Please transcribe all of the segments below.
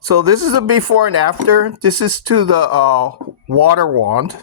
So this is a before and after. This is to the water wand,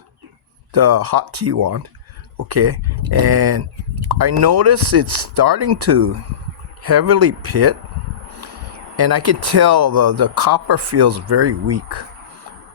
the hot tea wand. Okay, and I notice it's starting to heavily pit, and I can tell the copper feels very weak.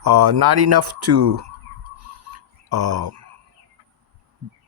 Not enough to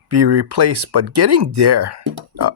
be replaced, but getting there.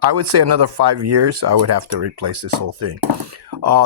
I would say another 5 years, I would have to replace this whole thing.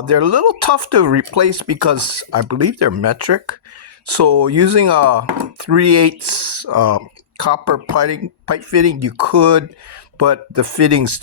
They're a little tough to replace because I believe they're metric. So using a 3/8 copper pipe fitting, you could, but the fittings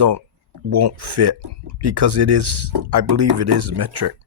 won't fit because it is, I believe it is metric.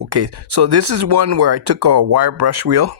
Okay, so this is one where I took a wire brush wheel,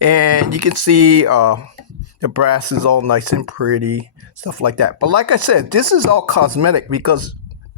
and you can see the brass is all nice and pretty, stuff like that. But like I said, this is all cosmetic because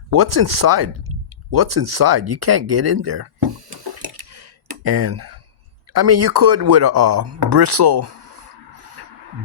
what's inside? What's inside? You can't get in there. And I mean, you could with a bristle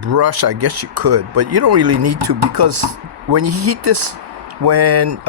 brush, I guess you could, but you don't really need to because when you heat this, when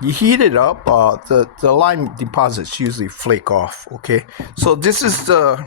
you heat it up, the lime deposits usually flake off. Okay, so this is the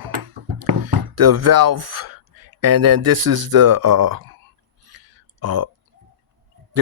valve, and then this is the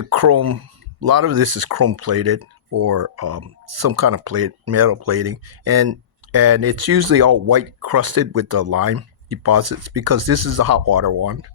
chrome. A lot of this is chrome plated or some kind of metal plating, and it's usually all white crusted with the lime deposits because this is the hot water wand.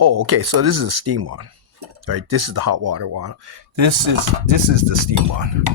Okay. So this is a steam wand, right? This is the hot water wand. This is the steam wand.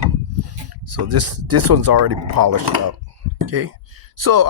So this one's already polished up. Okay. So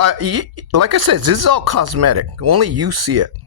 like I said, this is all cosmetic. Only you see it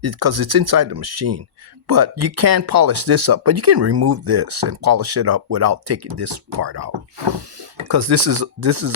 because it's inside the machine. But you can polish this up. But you can remove this and polish it up without taking this part out because this is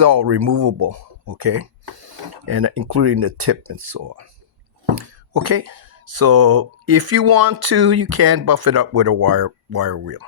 all removable. Okay, and including the tip and so on. Okay, so if you want to, you can buff it up with a wire wheel.